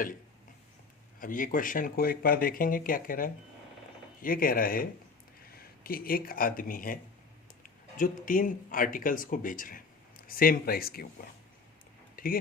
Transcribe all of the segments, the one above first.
चलिए, अब ये क्वेश्चन को एक बार देखेंगे क्या कह रहा है। ये कह रहा है कि एक आदमी है जो 3 आर्टिकल्स को बेच रहे हैं सेम प्राइस के ऊपर। ठीक है,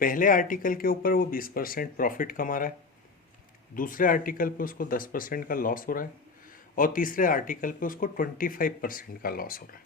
पहले आर्टिकल के ऊपर वो 20% प्रॉफिट कमा रहा है, दूसरे आर्टिकल पे उसको 10% का लॉस हो रहा है और तीसरे आर्टिकल पे उसको 25% का लॉस हो रहा है।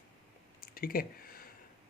ठीक है,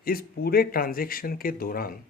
इस पूरे ट्रांजैक्शन के दौरान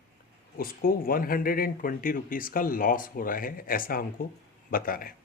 उसको 120 रुपीज़ का लॉस हो रहा है, ऐसा हमको बता रहा है।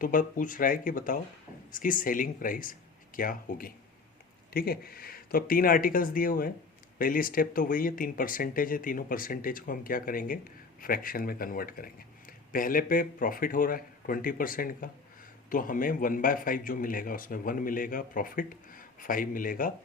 तो बस पूछ रहा है कि बताओ इसकी सेलिंग प्राइस क्या होगी। ठीक है, तो अब 3 आर्टिकल्स दिए हुए हैं। पहली स्टेप तो वही है, 3 परसेंटेज है, तीनों परसेंटेज को हम क्या करेंगे, फ्रैक्शन में कन्वर्ट करेंगे। पहले पे प्रॉफिट हो रहा है 20% का, तो हमें 1/5 जो मिलेगा उसमें 1 मिलेगा प्रॉफिट, 5 मिलेगा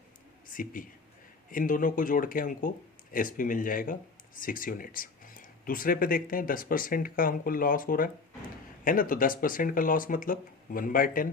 सीपी। इन दोनों को जोड़ के हमको एसपी मिल जाएगा 6 यूनिट्स। दूसरे पे देखते हैं 10% का हमको लॉस हो रहा है ना, तो 10% का लॉस मतलब 1/10,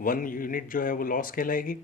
1 यूनिट जो है वो लॉस कहलाएगी,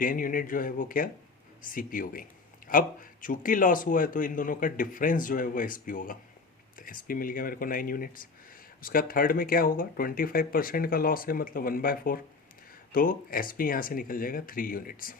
10 यूनिट जो है वो क्या, सीपी हो गई। अब चूंकि लॉस हुआ है तो इन दोनों का डिफरेंस जो है वो एसपी होगा, तो एसपी मिल गया मेरे को 9 यूनिट्स। उसका थर्ड में क्या होगा, 25% का लॉस है मतलब 1/4, तो एसपी यहाँ से निकल जाएगा 3 यूनिट्स।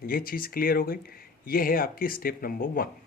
ये चीज़ क्लियर हो गई। ये है आपकी स्टेप नंबर 1।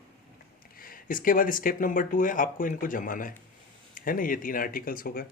इसके बाद स्टेप नंबर 2 है, आपको इनको जमाना है ना। ये 3 आर्टिकल्स हो गए,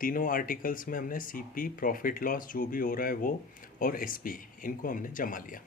तीनों आर्टिकल्स में हमने सीपी, प्रॉफिट लॉस जो भी हो रहा है वो, और एसपी, इनको हमने जमा लिया।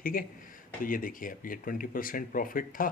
ठीक है, तो ये देखिए अब ये 20% प्रॉफिट था,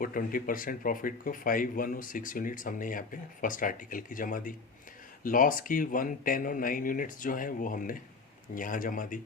वो 20% प्रॉफिट को 5, 1 और 6 यूनिट्स हमने यहाँ पे फर्स्ट आर्टिकल की जमा दी। लॉस की 1, 10 और 9 यूनिट्स जो हैं वो हमने यहाँ जमा दी,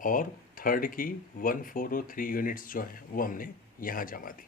और थर्ड की 1, 4 और 3 यूनिट्स जो हैं वो हमने यहाँ जमा दी।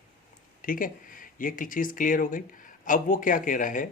ठीक है, ये चीज़ क्लियर हो गई। अब वो क्या कह रहा है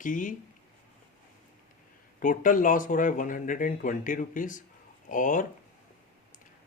कि टोटल लॉस हो रहा है 120 रुपीज़, और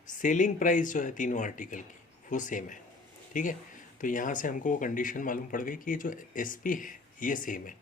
सेलिंग प्राइस जो है तीनों आर्टिकल की वो सेम है। ठीक है, तो यहाँ से हमको वो कंडीशन मालूम पड़ गई कि ये जो एसपी है ये सेम है,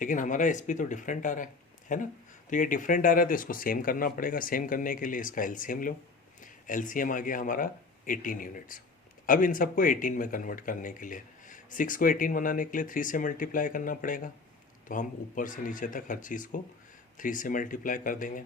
लेकिन हमारा एसपी तो डिफरेंट आ रहा है ना। तो ये डिफरेंट आ रहा है तो इसको सेम करना पड़ेगा। सेम करने के लिए इसका एलसीएम लो। एलसीएम आ गया हमारा 18 यूनिट्स। अब इन सबको 18 में कन्वर्ट करने के लिए 6 को 18 बनाने के लिए 3 से मल्टीप्लाई करना पड़ेगा, तो हम ऊपर से नीचे तक हर चीज़ को 3 से मल्टीप्लाई कर देंगे।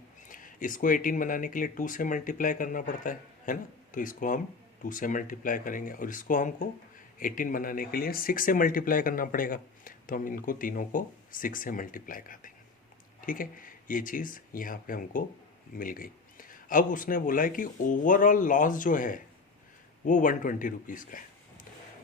इसको 18 बनाने के लिए 2 से मल्टीप्लाई करना पड़ता है ना, तो इसको हम 2 से मल्टीप्लाई करेंगे, और इसको हमको 18 बनाने के लिए 6 से मल्टीप्लाई करना पड़ेगा, तो हम इनको तीनों को 6 से मल्टीप्लाई कर देंगे। ठीक है, ये चीज़ यहाँ पे हमको मिल गई। अब उसने बोला है कि ओवरऑल लॉस जो है वो 120 रुपीज़ का है,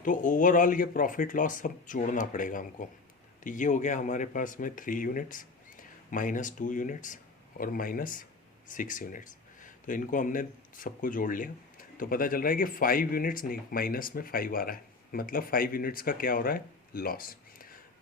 तो ओवरऑल ये प्रॉफिट लॉस सब जोड़ना पड़ेगा हमको। तो ये हो गया हमारे पास में 3 यूनिट्स, -2 यूनिट्स और -6 यूनिट्स। तो इनको हमने सबको जोड़ लिया, तो पता चल रहा है कि 5 यूनिट्स माइनस में 5 आ रहा है, मतलब 5 यूनिट्स का क्या हो रहा है, लॉस।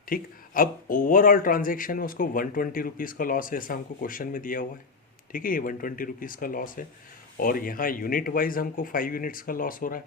ठीक, अब ओवरऑल ट्रांजेक्शन में उसको 120 रुपीज़ का लॉस है, ऐसा हमको क्वेश्चन में दिया हुआ है। ठीक है, ये 120 रुपीज़ का लॉस है, और यहाँ यूनिट वाइज हमको 5 यूनिट्स का लॉस हो रहा है,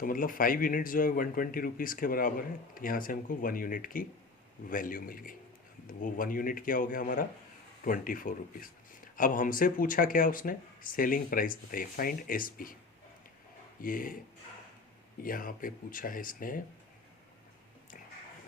तो मतलब 5 यूनिट्स जो है 120 रुपीज़ के बराबर है। तो यहाँ से हमको 1 यूनिट की वैल्यू मिल गई, तो वो 1 यूनिट क्या हो गया हमारा, 24 रुपीज़। अब हमसे पूछा क्या उसने, सेलिंग प्राइस बताइए, फाइंड एसपी। ये यहाँ पे पूछा है इसने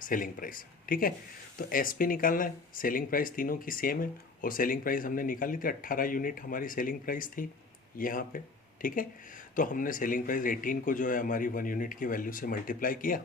सेलिंग प्राइस। ठीक है, तो एसपी निकालना है, सेलिंग प्राइस तीनों की सेम है, और सेलिंग प्राइस हमने निकाली थी 18 यूनिट हमारी सेलिंग प्राइस थी यहाँ पे। ठीक है, तो हमने सेलिंग प्राइस 18 को जो है हमारी 1 यूनिट की वैल्यू से मल्टीप्लाई किया,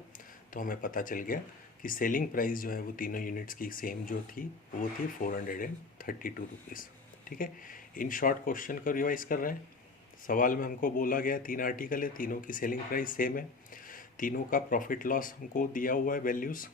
तो हमें पता चल गया कि सेलिंग प्राइस जो है वो तीनों यूनिट्स की सेम जो थी वो थी 432 रुपीज़। ठीक है, इन शॉर्ट क्वेश्चन को रिवाइज कर रहे हैं। सवाल में हमको बोला गया 3 आर्टिकल है, तीनों की सेलिंग प्राइस सेम है, तीनों का प्रॉफिट लॉस हमको दिया हुआ है वैल्यूज़,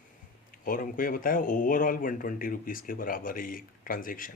और हमको ये बताया ओवरऑल 120 रुपीज़ के बराबर है ये ट्रांजेक्शन,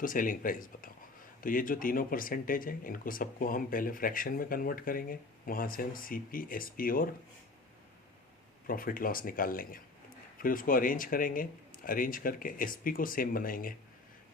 तो सेलिंग प्राइस बताओ। तो ये जो तीनों परसेंटेज है इनको सबको हम पहले फ्रैक्शन में कन्वर्ट करेंगे, वहाँ से हम सीपी, एसपी और प्रॉफिट लॉस निकाल लेंगे, फिर उसको अरेंज करेंगे, अरेंज करके एसपी को सेम बनाएंगे।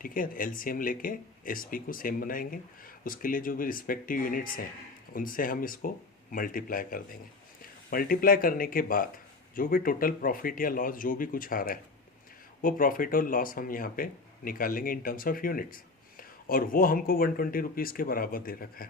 ठीक है, एलसीएम लेके एसपी को सेम बनाएंगे, उसके लिए जो भी रिस्पेक्टिव यूनिट्स हैं उनसे हम इसको मल्टीप्लाई कर देंगे। मल्टीप्लाई करने के बाद जो भी टोटल प्रॉफिट या लॉस जो भी कुछ आ रहा है वो प्रॉफिट और लॉस हम यहाँ पे निकाल लेंगे इन टर्म्स ऑफ यूनिट्स, और वो हमको 120 रुपीज़ के बराबर दे रखा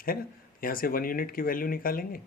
है ना। यहाँ से 1 यूनिट की वैल्यू निकालेंगे,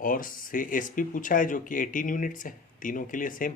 और से एसपी पूछा है जो कि 18 यूनिट्स है, तीनों के लिए सेम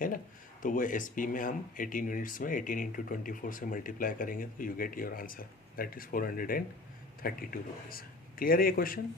है ना, तो वो एसपी में हम 18 यूनिट्स में 18 इंटू 24 से मल्टीप्लाई करेंगे तो you get your answer, that is 432 rupees. Clear है ये क्वेश्चन?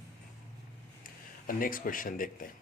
और नेक्स्ट क्वेश्चन देखते हैं।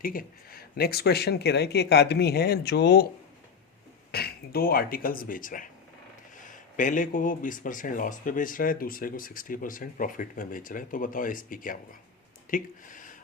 ठीक है, नेक्स्ट क्वेश्चन कह रहा है कि एक आदमी है जो 2 आर्टिकल्स बेच रहा है। पहले को वो 20% लॉस पे बेच रहा है, दूसरे को 60% प्रॉफिट में बेच रहा है। तो बताओ एसपी क्या होगा? ठीक,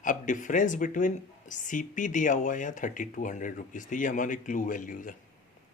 अब डिफरेंस बिटवीन सीपी दिया हुआ है यहाँ 3200 रुपीज़, तो ये हमारे क्लू वैल्यूज़ है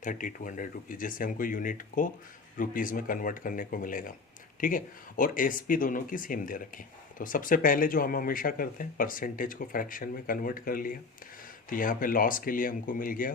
3200 रुपीज़, जिससे हमको यूनिट को रुपीज़ में कन्वर्ट करने को मिलेगा। ठीक है, और एसपी दोनों की सेम दे रखें। तो सबसे पहले जो हम हमेशा करते हैं, परसेंटेज को फ्रैक्शन में कन्वर्ट कर लिया। तो यहाँ पे लॉस के लिए हमको मिल गया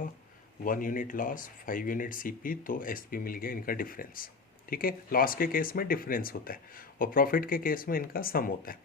1 यूनिट लॉस, 5 यूनिट सीपी, तो एसपी मिल गया इनका डिफरेंस। ठीक है, लॉस के केस में डिफरेंस होता है और प्रॉफिट के केस में इनका सम होता है।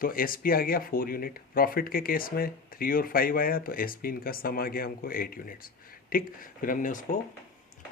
तो एसपी आ गया 4 यूनिट, प्रॉफिट के केस में 3 और 5 आया, तो एसपी इनका सम आ गया हमको 8 यूनिट्स। ठीक, फिर हमने उसको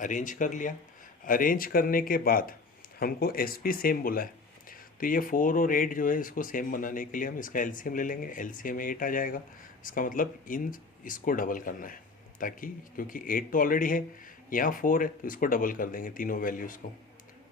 अरेंज कर लिया। अरेंज करने के बाद हमको एसपी सेम बोला है, तो ये 4 और 8 जो है इसको सेम बनाने के लिए हम इसका एलसीएम ले लेंगे। एलसीएम में 8 आ जाएगा, इसका मतलब इसको डबल करना है, ताकि क्योंकि 8 तो ऑलरेडी है, यहाँ 4 है, तो इसको डबल कर देंगे तीनों वैल्यूज़ को।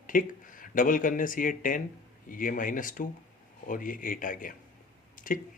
ठीक, डबल करने से ये 10, ये -2 और ये 8 आ गया। ठीक,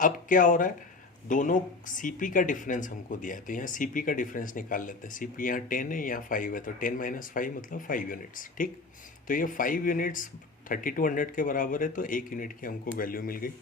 अब क्या हो रहा है, दोनों सीपी का डिफरेंस हमको दिया है, तो यहाँ सीपी का डिफरेंस निकाल लेते हैं। सीपी यहाँ 10 है, यहाँ 5 है, तो 10 - 5 मतलब 5 यूनिट्स। ठीक, तो ये 5 यूनिट्स 3200 के बराबर है, तो 1 यूनिट की हमको वैल्यू मिल गई।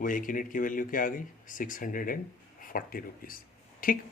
वो 1 यूनिट की वैल्यू क्या आ गई? 640 रुपीज़। ठीक,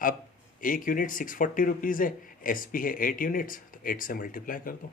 अब 1 यूनिट 640 रुपीज़ है, एसपी है 8 यूनिट्स, तो 8 से मल्टीप्लाई कर दो,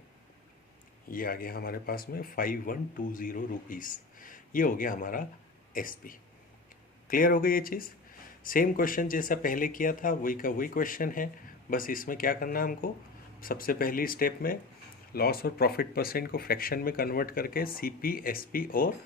ये आ गया हमारे पास में 5120 रुपीज़। ये हो गया हमारा एसपी। क्लियर हो गई ये चीज़? सेम क्वेश्चन जैसा पहले किया था वही का वही क्वेश्चन है, बस इसमें क्या करना है हमको, सबसे पहली स्टेप में लॉस और प्रॉफिट परसेंट को फ्रैक्शन में कन्वर्ट करके सीपी, एसपी और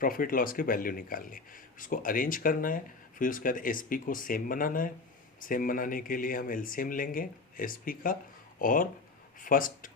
प्रॉफिट लॉस की वैल्यू निकालनी है, उसको अरेंज करना है। फिर उसके बाद एसपी को सेम बनाना है। सेम बनाने के लिए हम एलसीएम लेंगे एसपी का और फर्स्ट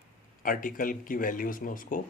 आर्टिकल की वैल्यूज़ में उसको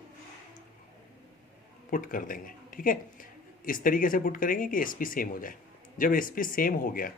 पुट कर देंगे। ठीक है, इस तरीके से पुट करेंगे कि एसपी सेम हो जाए। जब एसपी सेम हो गया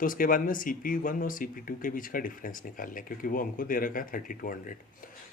तो उसके बाद में CP1 और CP2 के बीच का डिफरेंस निकाल लें, क्योंकि वो हमको दे रखा है 3200।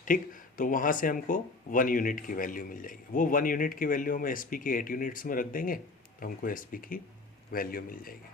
ठीक, तो वहाँ से हमको 1 यूनिट की वैल्यू मिल जाएगी। वो 1 यूनिट की वैल्यू हम एसपी के 8 यूनिट्स में रख देंगे, तो हमको एसपी की वैल्यू मिल जाएगी।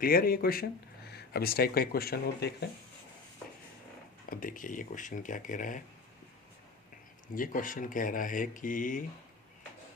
क्लियर है ये क्वेश्चन? अब इस टाइप का एक क्वेश्चन और देख रहे हैं। अब देखिए ये क्वेश्चन क्या कह रहा है। ये क्वेश्चन कह रहा है कि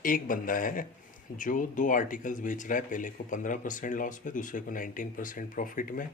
एक बंदा है जो 2 आर्टिकल्स बेच रहा है, पहले को 15% लॉस पे, दूसरे को 19% प्रॉफिट में।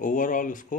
ओवरऑल उसको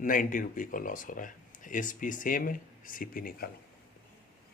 90 रुपये का लॉस हो रहा है। एसपी सेम है, सीपी निकालो।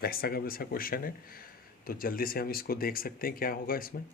वैसा का वैसा क्वेश्चन है, तो जल्दी से हम इसको देख सकते हैं क्या होगा इसमें।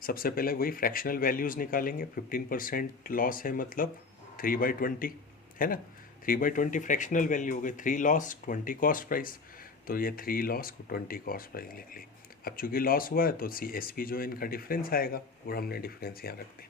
सबसे पहले वही फ्रैक्शनल वैल्यूज़ निकालेंगे। 15% लॉस है मतलब 3/20 है ना, 3/20 फ्रैक्शनल वैल्यू हो गई। 3 लॉस 20 कॉस्ट प्राइस, तो ये 3 लॉस को 20 कॉस्ट प्राइस लिख ली। अब चूंकि लॉस हुआ है तो CSP जो है इनका डिफरेंस आएगा, और हमने डिफरेंस यहाँ रख दिया।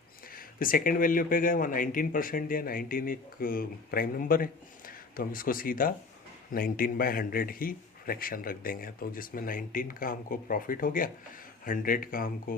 फिर सेकेंड वैल्यू पे गए, वहाँ 19% दिया। 19 एक प्राइम नंबर है, तो हम इसको सीधा 19/100 ही फ्रैक्शन रख देंगे, तो जिसमें 19 का हमको प्रॉफिट हो गया, 100 का हमको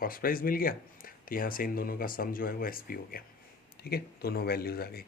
कॉस्ट प्राइस मिल गया। तो यहाँ से इन दोनों का सम जो है वो SP हो गया। ठीक है, दोनों वैल्यूज़ आ गई।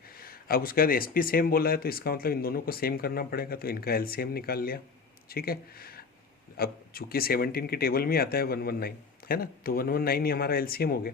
अब उसके बाद SP सेम बोला है, तो इसका मतलब इन दोनों को सेम करना पड़ेगा, तो इनका LCM निकाल लिया। ठीक है, अब चूंकि 17 की टेबल में आता है 119 है ना, तो 119 ही हमारा LCM हो गया।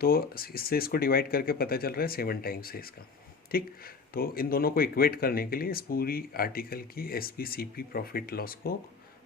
तो इससे इसको डिवाइड करके पता चल रहा है 7 टाइम्स है इसका। ठीक, तो इन दोनों को इक्वेट करने के लिए इस पूरी आर्टिकल की SP CP प्रॉफिट लॉस को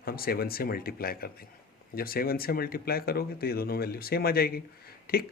हम 7 से मल्टीप्लाई कर देंगे। जब 7 से मल्टीप्लाई करोगे तो ये दोनों वैल्यू सेम आ जाएगी। ठीक,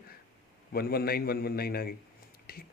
119 आ गई। ठीक,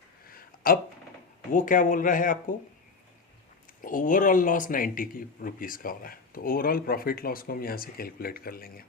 अब वो क्या बोल रहा है आपको, ओवरऑल लॉस 90 की रुपीज़ का हो रहा है, तो ओवरऑल प्रॉफिट लॉस को हम यहाँ से कैलकुलेट कर लेंगे।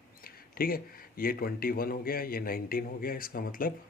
ठीक है, ये 21 हो गया, ये 19 हो गया, इसका मतलब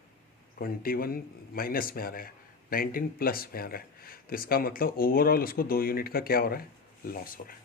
21 माइनस में आ रहा है, 19 प्लस में आ रहा है, तो इसका मतलब ओवरऑल उसको 2 यूनिट का क्या हो रहा है, लॉस हो रहा है।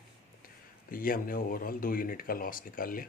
तो ये हमने ओवरऑल 2 यूनिट का लॉस निकाल लिया।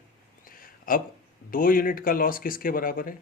अब 2 यूनिट का लॉस किसके बराबर है,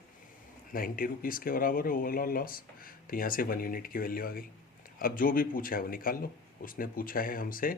90 रुपीज़ के बराबर है ओवरऑल लॉस, तो यहाँ से 1 यूनिट की वैल्यू आ गई। अब जो भी पूछा है वो निकाल लो। उसने पूछा है हमसे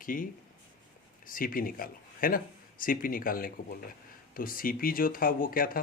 कि CP निकालो, है ना, CP निकालने को बोल रहा है। तो CP जो था वो क्या था,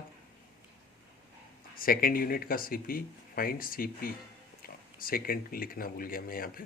सेकेंड यूनिट का सीपी, फाइंड सीपी, सेकेंड लिखना भूल गया मैं यहाँ पे।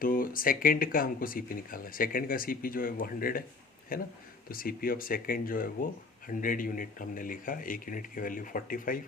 तो सेकेंड का हमको सीपी निकालना है। सेकेंड का सीपी जो है वो 100 है ना। तो सीपी ऑफ सेकेंड जो है वो 100 यूनिट हमने लिखा, एक यूनिट की वैल्यू 45,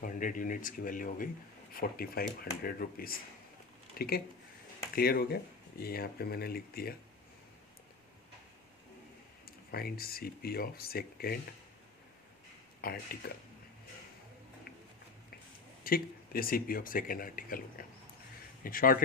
तो 100 यूनिट्स की वैल्यू हो गई 4500 रुपीज़। ठीक है, क्लियर हो गया। ये यहाँ पे मैंने लिख दिया, find CP of second article. ठीक, तो ये सीपी ऑफ सेकेंड आर्टिकल हो गया। शॉर्ट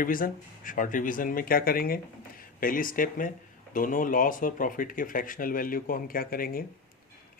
रिवीजन में क्या करेंगे, पहली स्टेप में दोनों लॉस और प्रॉफिट के फ्रैक्शनल वैल्यू को हम क्या करेंगे,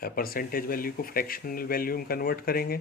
परसेंटेज वैल्यू को फ्रैक्शनल वैल्यू में कन्वर्ट करेंगे,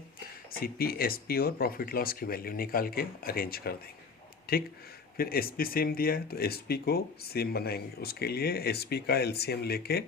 सीपी, एसपी और प्रॉफिट लॉस की वैल्यू निकाल के अरेंज कर देंगे। ठीक, फिर एसपी सेम दिया है तो एसपी को सेम बनाएंगे। उसके लिए एसपी का एलसीएम लेके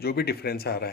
जो भी डिफरेंस आ रहा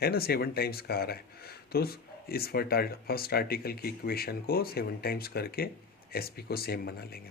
है ना, 7 टाइम्स का आ रहा है, तो इस फर्स्ट आर्टिकल की इक्वेशन को 7 टाइम्स करके एसपी को सेम बना लेंगे।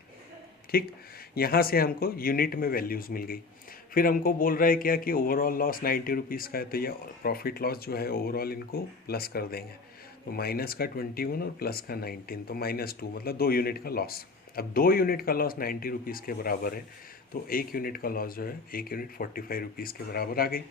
ठीक, यहाँ से हमको यूनिट में वैल्यूज़ मिल गई। फिर हमको बोल रहा है क्या कि ओवरऑल लॉस 90 रुपीज़ का है, तो ये प्रॉफिट लॉस जो है ओवरऑल इनको प्लस कर देंगे। तो माइनस का 21 और प्लस का 19, तो -2, मतलब 2 यूनिट का लॉस। अब 2 यूनिट का लॉस 90 रुपीज़ के बराबर है, तो 1 यूनिट का लॉस जो है 1 यूनिट 45 रुपीज़ के बराबर आ गई।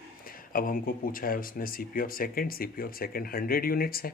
अब हमको पूछा है उसने सीपी ऑफ सेकेंड 100 यूनिट्स है,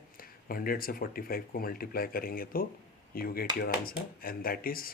तो 100 से 45 को मल्टीप्लाई करेंगे तो you get your answer, and that is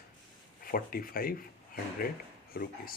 4500 rupees.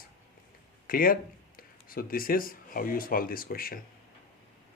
Clear? So this is how you solve this question.